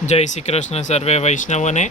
જય શ્રી કૃષ્ણ સર્વે વૈષ્ણવોને।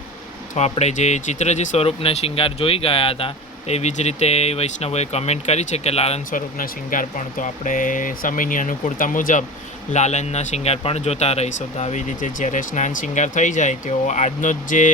તો આપણે જે ચિત્રજી સ્વરૂપના શિંગાર જોઈ ગયા હતા એવી જ રીતે વૈષ્ણવોએ કમેન્ટ કરી છે કે લાલન સ્વરૂપના શિંગાર પણ, તો આપણે સમયની અનુકૂળતા મુજબ લાલનના શિંગાર પણ જોતા રહીશું। તો આવી રીતે જ્યારે સ્નાન શિંગાર થઈ જાય તો આજનો જ જે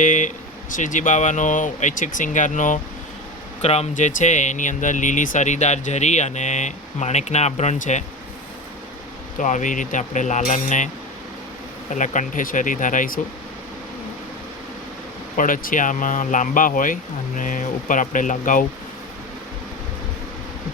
શ્રીજી બાવાનો ઐચ્છિક શિંગારનો ક્રમ જે છે એની અંદર લીલી સરીદાર જરી અને માણેકના આભરણ છે। તો આવી રીતે આપણે લાલનને પહેલાં કંઠેશ્વરી ધરાવીશું। પડછિયામાં લાંબા હોય અને ઉપર આપણે લગાવ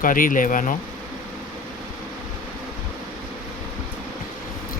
કરી લેવાનો।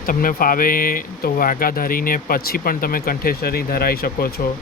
તમને ફાવે તો વાઘા ધરીને પછી પણ તમે કંઠેશ્વરી ધરાવી શકો છો।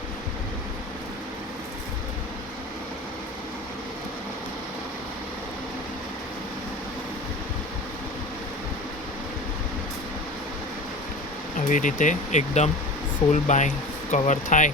આવી રીતે એકદમ ફૂલ બાય કવર થાય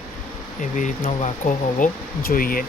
એવી રીતનો વાંકો હોવો જોઈએ।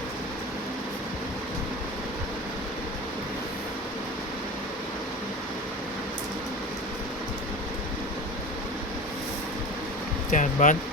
ત્યારબાદ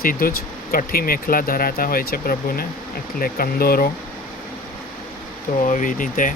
સીધું જ કઠી મેખલા ધરાતા હોય છે પ્રભુને, એટલે કંદોરો। તો આવી રીતે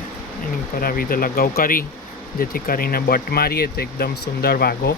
એની ઉપર આવી રીતે લગાવ કરી જેથી કરીને બટ મારીએ તો એકદમ સુંદર વાઘો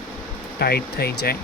ટાઈટ થઈ જાય।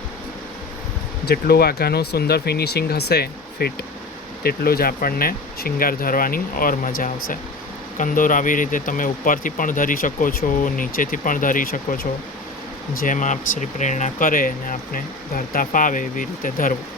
જેટલું વાઘાનું સુંદર ફિનિશિંગ હશે ફિટ, તેટલું જ આપણને શિંગાર ધરવાની ઓર મજા આવશે। કંદોર આવી રીતે તમે ઉપરથી પણ ધરી શકો છો, નીચેથી પણ ધરી શકો છો, જેમ આપ શ્રી પ્રેરણા કરે અને આપણે ધરતા ફાવે એવી રીતે ધરવું।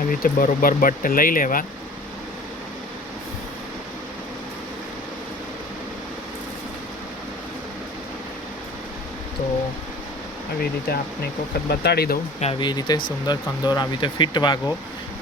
આવી રીતે બરોબર બટ લઈ લેવા। તો આવી રીતે આપને એક વખત બતાડી દઉં કે આવી રીતે સુંદર કંદોર આવી રીતે ફિટ વાગો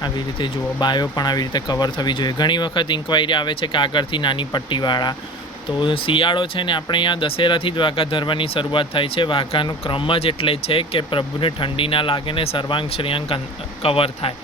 આવી રીતે જુઓ। બાયો પણ આવી રીતે કવર થવી જોઈએ। ઘણી વખત ઇન્ક્વાયરી આવે છે કે આગળથી નાની પટ્ટીવાળા, તો શિયાળો છે ને આપણે અહીંયા દશેરાથી જ વાઘા ધરવાની શરૂઆત થાય છે। વાઘાનો ક્રમ જ એટલે છે કે પ્રભુને ઠંડી ના લાગે ને સર્વાંગ શ્રેયાંગ કવર થાય।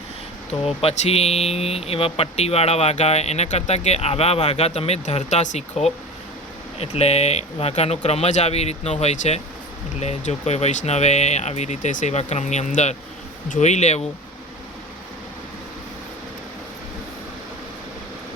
તો પછી એવા પટ્ટીવાળા વાઘા એના કરતાં કે આવા વાઘા તમે ધરતા શીખો, એટલે વાઘાનો ક્રમ જ આવી રીતનો હોય છે। એટલે જો કોઈ વૈષ્ણવે આવી રીતે સેવા ક્રમની અંદર જોઈ લેવું,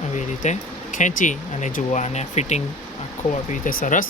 આવી રીતે ખેંચી અને જુઓ અને ફિટિંગ આખું આવી રીતે સરસ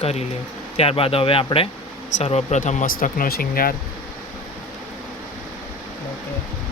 કરી લે। ત્યારબાદ હવે આપણે સર્વપ્રથમ મસ્તકનો શિંગાર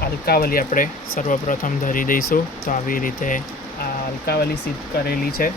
અલકાવલી આપણે સર્વપ્રથમ ધરી દઈશું। તો આવી રીતે આ અલકાવલી સિદ્ધ કરેલી છે।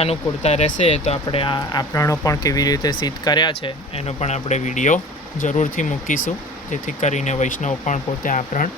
અનુકૂળતા રહેશે તો આપણે આ આભરણો પણ કેવી રીતે સિદ્ધ કર્યા છે એનો પણ આપણે વિડીયો જરૂરથી મૂકીશું, જેથી કરીને વૈષ્ણવ પણ પોતે આભરણ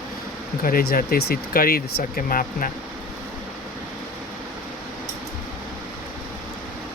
ઘરે જાતે સિદ્ધ કરી શકે માપના।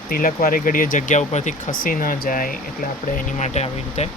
તિલકવાળી ઘડીએ જગ્યા ઉપરથી ખસી ન જાય એટલે આપણે એની માટે આવી રીતે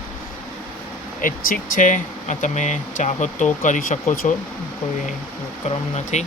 ઐચ્છિક છે, આ તમે ચાહો તો કરી શકો છો, કોઈ ક્રમ નથી।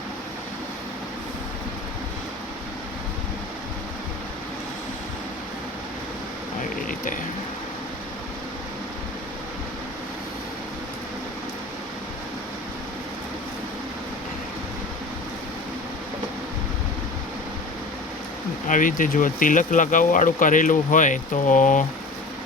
આવી રીતે જુઓ, તિલક લગાવવાળું કરેલું હોય તો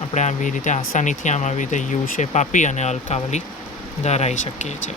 આપણે આવી રીતે આસાનીથી આમ આવી રીતે યુ શેપ આપી અને અલકાવલી ધરાવી શકીએ છીએ।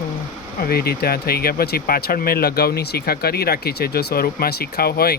તો આવી રીતે આ થઈ ગયા પછી પાછળ મેં લગાવની શિખા કરી રાખી છે। જો સ્વરૂપમાં શિખા હોય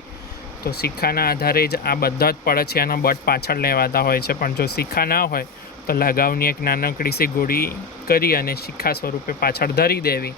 તો શિખાના આધારે જ આ બધા જ પડછિયાના બટ પાછળ લેવાતા હોય છે, પણ જો શિખા ના હોય તો લગાવની એક નાનકડી સી ગોળી કરી અને શિખા સ્વરૂપે પાછળ ધરી દેવી,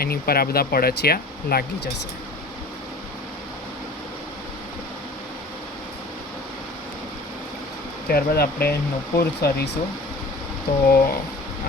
એની ઉપર આ બધા પડછિયા લાગી જશે। ત્યારબાદ આપણે નુપુર કરીશું। તો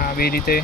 આવી રીતે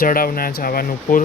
જડાવના જવાનું પૂર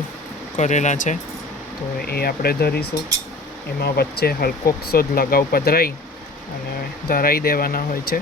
કરેલા છે, તો એ આપણે ધરીશું. એમાં વચ્ચે હલકો જ લગાવ પધરાઈ અને ધરાઈ દેવાના હોય છે.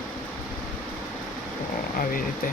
તો આવી રીતે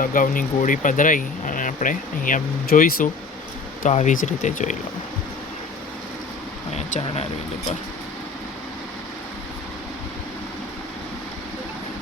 લગાવની ગોળી પધરાઈ અને આપણે અહીંયા જોઈશું. તો આવી જ રીતે જોઈ લો. ચરણા અરવિંદ ઉપર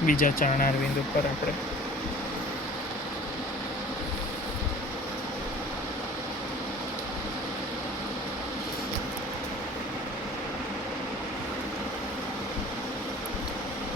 બીજા ચરણા અરવિંદ ઉપર આપણે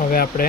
હવે આપણે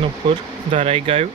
નુપુર ધરાઈ ગયું.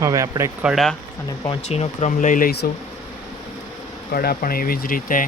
હવે આપણે કડા અને પહોંચીનો ક્રમ લઈ લઈશું. કડા પણ એવી જ રીતે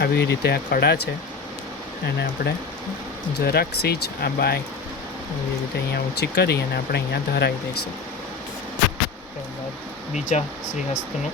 આવી રીતે આ કડા છે એને આપણે જરાક સી જ આ બાય એવી રીતે અહીંયા ઊંચી કરી અને આપણે અહીંયા ધરાવી દઈશું. ત્યારબાદ બીજા શ્રીહસ્તનું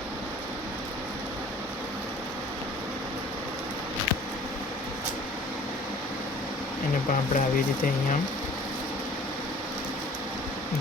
એને પણ આપણે આવી રીતે અહીંયા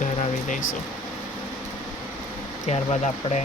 ધરાવી દઈશું. ત્યારબાદ આપણે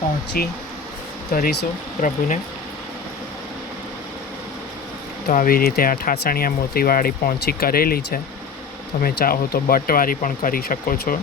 પહોંચી ધરીશું પ્રભુને. તો આવી રીતે આ ઠાસણિયા મોતીવાળી પહોંચી કરેલી છે. તમે ચાહો તો બટવાળી પણ કરી શકો છો.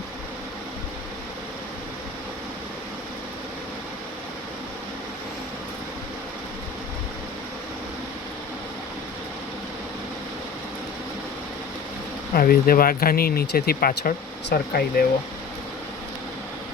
આવી રીતે વાઘાની નીચેથી પાછળ સરકાઈ દેવો.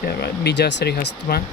ત્યારબાદ બીજા શ્રીહસ્તમાં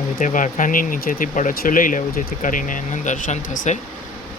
આવી રીતે વાઘાની નીચેથી પડછ્યું લઈ લેવું, જેથી કરીને એના દર્શન થશે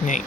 નહીં.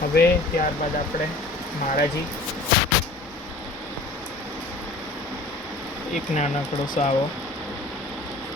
હવે ત્યારબાદ આપણે માળાજી એક નાનકડો સાવો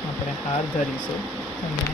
આપણે હાર ધરીશું અને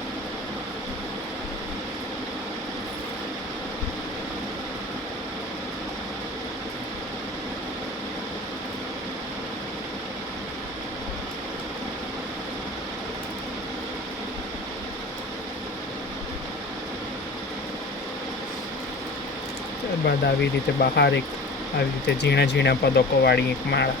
ત્યારબાદ આવી રીતે બહાર એક આવી રીતે ઝીણા ઝીણા પદકોવાળી એક માળા.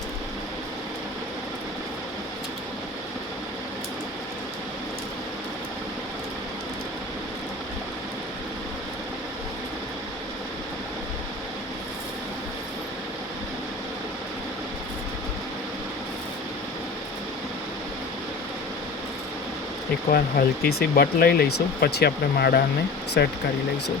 એકવાર હલકી સી બટ લઈ લઈશું, પછી આપણે માળાને સેટ કરી લઈશું.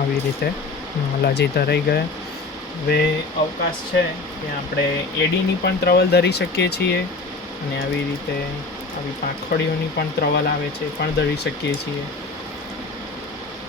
આવી રીતે માલાજી ધરાઈ ગયા. હવે અવકાશ છે ત્યાં આપણે એડીની પણ ત્રવલ ધરી શકીએ છીએ અને આવી રીતે આવી પાંખડીઓની પણ ત્રવલ આવે છે પણ ધરી શકીએ છીએ.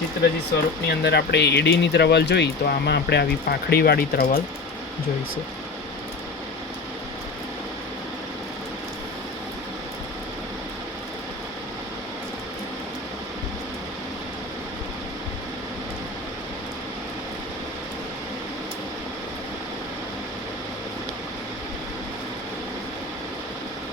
ચિત્રજી સ્વરૂપની અંદર આપણે એડીની ત્રવલ જોઈ, તો આમાં આપણે આવી પાંખડીવાળી ત્રવલ જોઈશું.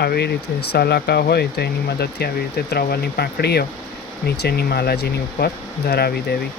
આવી રીતે સલાકા હોય તો એની મદદથી આવી રીતે ત્રવલની પાંખડીઓ નીચેની માલાજીની ઉપર ધરાવી દેવી.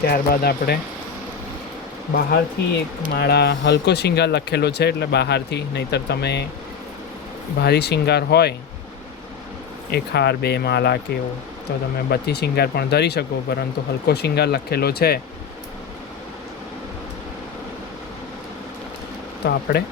ત્યારબાદ આપણે બહારથી એક માળા હલકો શિંગાર લખેલો છે એટલે બહારથી, નહીંતર તમે ભારી શિંગાર હોય એક હાર બે માળા કે એવું તો તમે બત્તી શિંગાર પણ ધરી શકો, પરંતુ હલકો શિંગાર લખેલો છે તો આપણે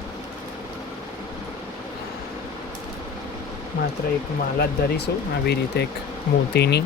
માત્ર એક માળા જ ધરીશું. આવી રીતે એક મોતીની.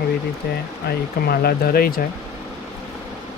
આવી રીતે આ એક માલા ધરાઈ જાય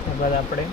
ત્યારબાદ આપણે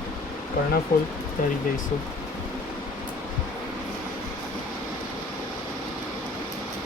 કર્ણફૂલ ધરી દઈશું.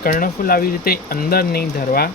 કર્ણફૂલ આવી રીતે અંદર નહીં ધરવા,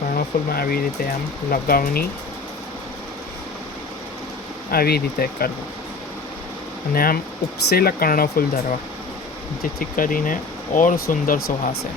કર્ણફૂલમાં આવી રીતે આમ લગાવની આવી રીતે કરવું અને આમ ઉપસેલા કર્ણફૂલ ધરવા, જેથી કરીને ઓર સુંદર સુહાશે.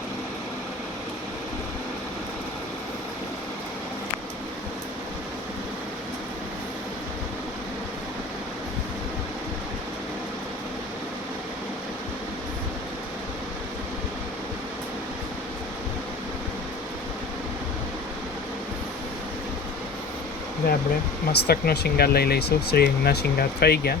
હવે આપણે મસ્તકનો શિંગાર લઈ લઈશું. શ્રીઅંગના શિંગાર થઈ ગયા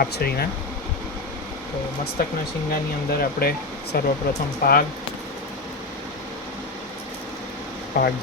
આપશ્રીના. તો મસ્તકના શિંગારની અંદર આપણે સર્વપ્રથમ પાગ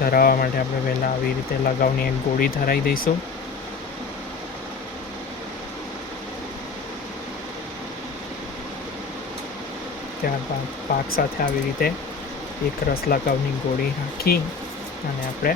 ધરાવવા માટે આપણે પહેલાં આવી રીતે લગાવની એક ગોળી ધરાવી દઈશું. ત્યારબાદ પાક સાથે આવી રીતે એક રસ લગાવની ગોળી રાખી અને આપણે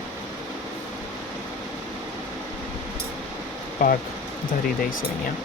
પાક ધરી દઈશું અહીંયા.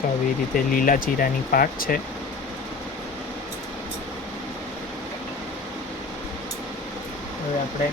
તો આવી રીતે લીલા જીરાની પાક છે. હવે આપણે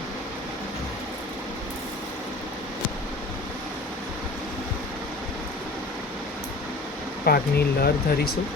પાકની લર ધરીશું.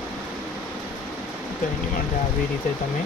તો એની માટે આવી રીતે તમે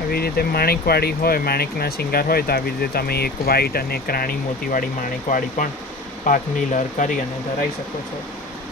આવી રીતે માણેકવાળી હોય, માણેકના શિંગાર હોય તો આવી રીતે તમે એક વ્હાઈટ અને એક રાણી મોતીવાળી માણેકવાળી પણ પાકની લર કરી અને ધરાવી શકો છો.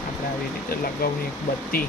આપણે આવી રીતે લગાવની એક બત્તી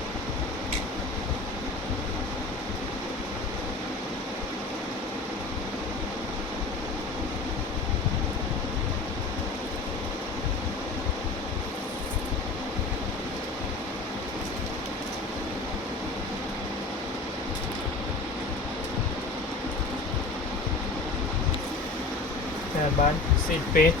ત્યારબાદ સીટ પેચ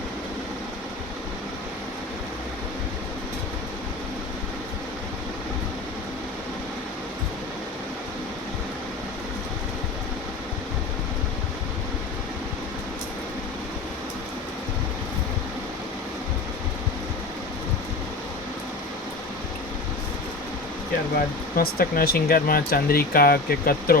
ત્યારબાદ મસ્તકના શિંગારમાં ચંદ્રિકા કે કતરો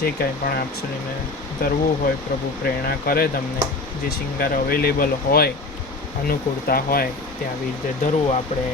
જે કંઈ પણ આપશ્રીને ધરવું હોય, પ્રભુ પ્રેરણા કરે તમને, જે શિંગાર અવેલેબલ હોય, અનુકૂળતા હોય તે આવી રીતે ધરવું. આપણે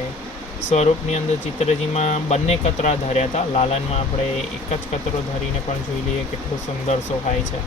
સ્વરૂપની અંદર ચિત્રજીમાં બંને કતરા ધર્યા હતા. લાલનમાં આપણે એક જ કતરો ધરીને પણ જોઈ લઈએ કેટલું સુંદર શોભાય છે.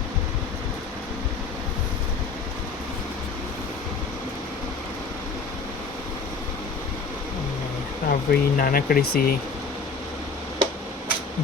આવી નાનકડી સી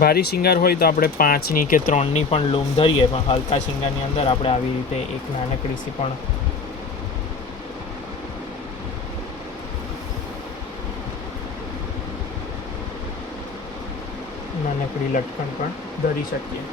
ભારી શિંગાર હોય તો આપણે 5ની કે 3ની પણ લૂમ ધરીએ, પણ હલકા શિંગારની અંદર આપણે આવી રીતે એક નાનકડી સી પણ નાનકડી લટકણ પણ ધરી શકીએ.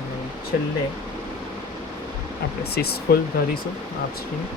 અને છેલ્લે આપણે સિસફુલ ધરીશું આપશ્રીને.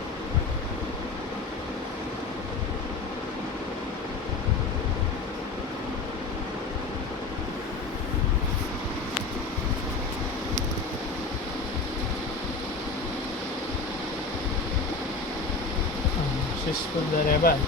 સિસફુલ ધર્યા બાદ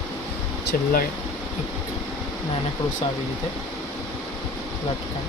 છેલ્લા એક નાનકડું આવી રીતે લટકણ.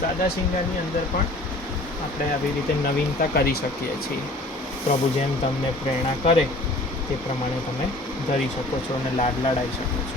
સાદા શિંગારની અંદર પણ આપણે આવી રીતે નવીનતા કરી શકીએ છીએ. પ્રભુ જેમ તમને પ્રેરણા કરે તે પ્રમાણે તમે ધરી શકો છો અને લાડાઈ શકો છો.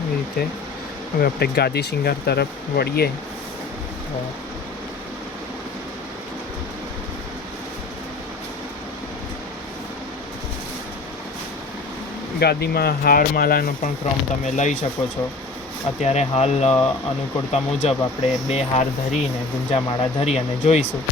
એ રીતે હવે આપણે ગાદી શિંગાર તરફ વળીએ. ગાદીમાં હાર માલાનો પણ ક્રમ તમે લઈ શકો છો. અત્યારે હાલ અનુકૂળતા મુજબ આપણે 2 હાર ધરીને ગુંજામાળા ધરી અને જોઈશું.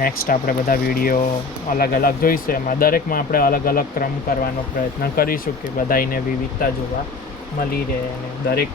નેક્સ્ટ આપણે બધા વિડીયો અલગ અલગ જોઈશું. એમાં દરેકમાં આપણે અલગ અલગ ક્રમ કરવાનો પ્રયત્ન કરીશું કે બધાને વિવિધતા જોવા મળી રહે અને દરેક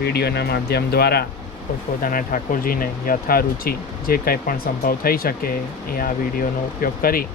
વિડીયોના માધ્યમ દ્વારા પોતપોતાના ઠાકોરજીને યથારુચિ જે કંઈ પણ સંભવ થઈ શકે એ આ વિડીયોનો ઉપયોગ કરી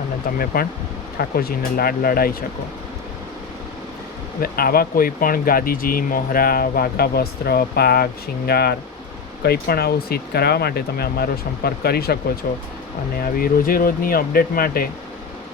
અને તમે પણ ઠાકોરજીને લડાઈ શકો. હવે આવા કોઈ પણ ગાદીજી, મોહરા, વાઘા વસ્ત્ર, પાગ, શિંગાર કંઈ પણ આવું સિદ્ધ કરાવવા માટે તમે અમારો સંપર્ક કરી શકો છો. અને આવી રોજે રોજની અપડેટ માટે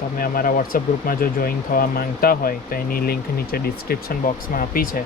તમે અમારા વોટ્સઅપ ગ્રુપમાં જો જોઈન થવા માંગતા હોય તો એની લિંક નીચે ડિસ્ક્રિપ્શન બોક્સમાં આપી છે.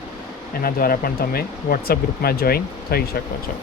એના દ્વારા પણ તમે વોટ્સઅપ ગ્રુપમાં જોઈન થઈ શકો છો.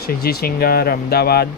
શ્રીજી શિંગાર, અમદાવાદ.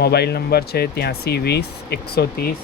મોબાઈલ નંબર છે 8320 130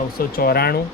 994.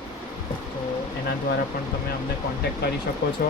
તો એના દ્વારા પણ તમે અમને કોન્ટેક્ટ કરી શકો છો.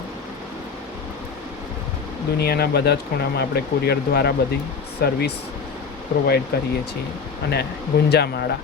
દુનિયાના બધા જ ખૂણામાં આપણે કુરિયર દ્વારા બધી સર્વિસ પ્રોવાઈડ કરીએ છીએ. અને ગુંજામાળા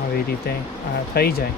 આવી રીતે આ થઈ જાય.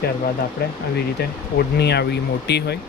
ત્યારબાદ આપણે આવી રીતે ઓઢણી આવી મોટી હોય,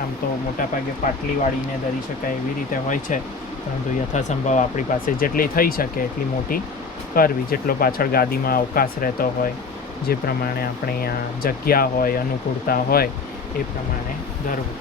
આમ તો મોટાભાગે પાટલીવાળીને ધરી શકાય એવી રીતે હોય છે, પરંતુ યથાસંભવ આપણી પાસે જેટલી થઈ શકે એટલી મોટી કરવી. જેટલો પાછળ ગાદીમાં અવકાશ રહેતો હોય, જે પ્રમાણે આપણે અહીંયા જગ્યા હોય, અનુકૂળતા હોય એ પ્રમાણે ધરવું.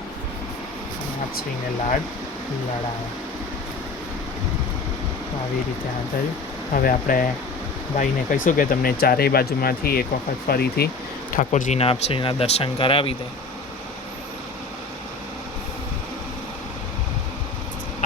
આપશ્રીને લડાવે આવી રીતે આ થયું. હવે આપણે ભાઈને કહીશું કે તમને ચારેય બાજુમાંથી એક વખત ફરીથી ઠાકોરજીના આપશ્રીના દર્શન કરાવી દે.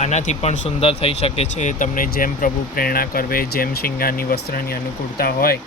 આનાથી પણ સુંદર થઈ શકે છે. તમને જેમ પ્રભુ પ્રેરણા કરવે, જેમ શિંગારની વસ્ત્રની અનુકૂળતા હોય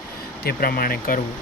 તે પ્રમાણે કરવું.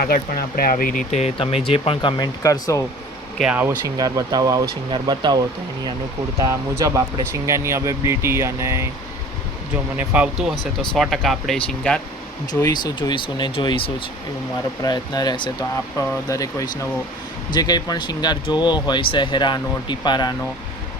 આગળ પણ આપણે આવી રીતે તમે જે પણ કમેન્ટ કરશો કે આવો શિંગાર બતાવો, આવો શિંગાર બતાવો, તો એની અનુકૂળતા મુજબ આપણે શિંગારની અવેબિલિટી અને જો મને ફાવતું હશે તો 100% આપણે શિંગાર જોઈશું ને જોઈશું જ, એવું મારો પ્રયત્ન રહેશે. તો આપ દરેક વૈષ્ણવો જે કંઈ પણ શિંગાર જોવો હોય, સહેરાનો, ટીપારાનો,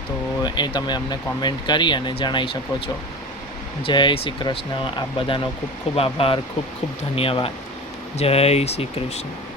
તો એ તમે અમને કોમેન્ટ કરી અને જણાવી શકો છો. જય શ્રી કૃષ્ણ. આપ બધાનો ખૂબ ખૂબ આભાર, ખૂબ ખૂબ ધન્યવાદ. જય શ્રી કૃષ્ણ.